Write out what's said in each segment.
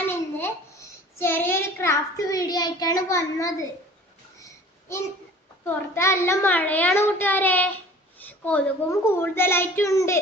ഞാൻ ഇന്ന് ചെറിയൊരു ക്രാഫ്റ്റ് വീഡിയോ ആയിട്ടാണ് വന്നത്. പുറത്ത് നല്ല മഴയാണ് കൂട്ടുകാരെ, കൊതുകും കൂടുതലായിട്ടുണ്ട്.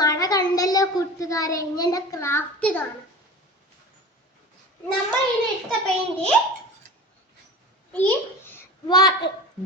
മഴ കണ്ടല്ലോ കൂട്ടുകാരെ, ഇങ്ങനെ ക്രാഫ്റ്റ് കാണാം. നമ്മൾ ഇതിട്ട പെയിന്റ് ഈ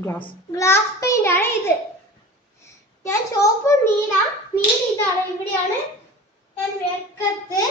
ഗ്ലാസ് പെയിന്റ് ആണ്. ഇത് ഞാൻ ചുവപ്പും നീല ഇതാണ്. ഇവിടെയാണ് ഞാൻ വെക്കത്ത്.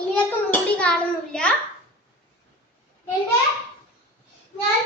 ഇതിനൊക്കെ മൂടി കാണുന്നില്ല. ഞാൻ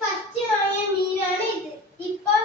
ഫസ്റ്റ് വാങ്ങിയ മീനാണ് ഇത്. ഇപ്പൊ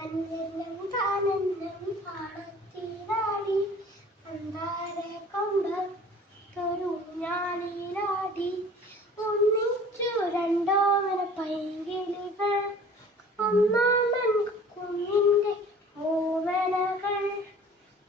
തന്നെല്ലാം താനെല്ലാം പാടത്തിലാടി സന്താരെ കൊണ്ടൊരു ഞാനിലാടി ഒന്നിച്ചു രണ്ടോമന പൈങ്കിളികൾ ഒന്നാമൻ കുഞ്ഞിന്റെ ഓവനകൾ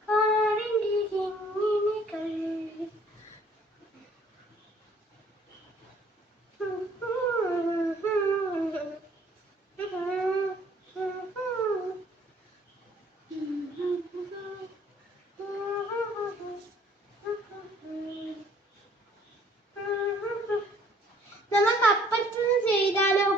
കാറിന്റെ കിങ്ങിണികൾ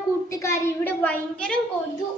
കൂട്ടുകാരി, ഇവിടെ ഭയങ്കര കൊതു.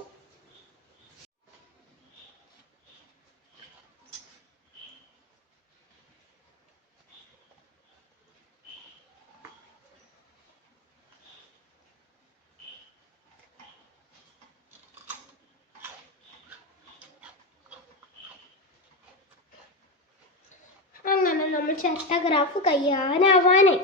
അങ്ങനെ നമ്മൾ ചട്ടഗ്രാഫ് കയ്യാനാവാനേ.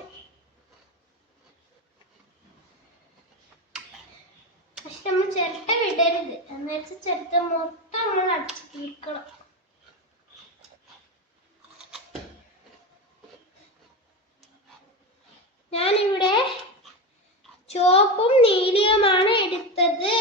പക്ഷെ നമ്മൾ ചിരട്ട വിടരുത്, എന്നുവെച്ചാൽ ചിരട്ട മൊത്തം നമ്മൾ അടിച്ചു തീർക്കണം. ഞാനിവിടെ ചുവപ്പും നീലയുമാണ് എടുത്തത്.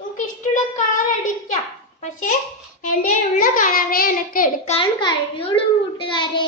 നമുക്ക് ഇഷ്ടമുള്ള കളർ അടിക്കാം, പക്ഷെ എൻ്റെ ഉള്ള കളറേ എനിക്ക് എടുക്കാൻ കഴിയുള്ളൂ കൂട്ടുകാരെ.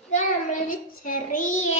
നമ്മളൊരു ചെറിയ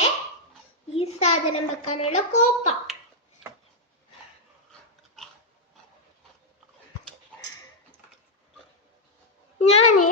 ഈ സാധനം വെക്കാനുള്ള കോപ്പ. ഞാന്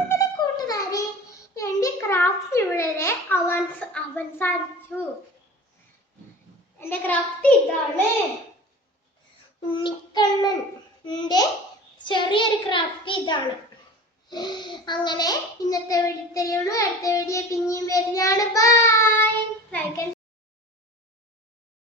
അങ്ങനെ കൂട്ടുകാരെ, എന്റെ ക്രാഫ്റ്റ് ഇവിടെ അവസാനിച്ചു. എന്റെ ക്രാഫ്റ്റ് ഇതാണ്.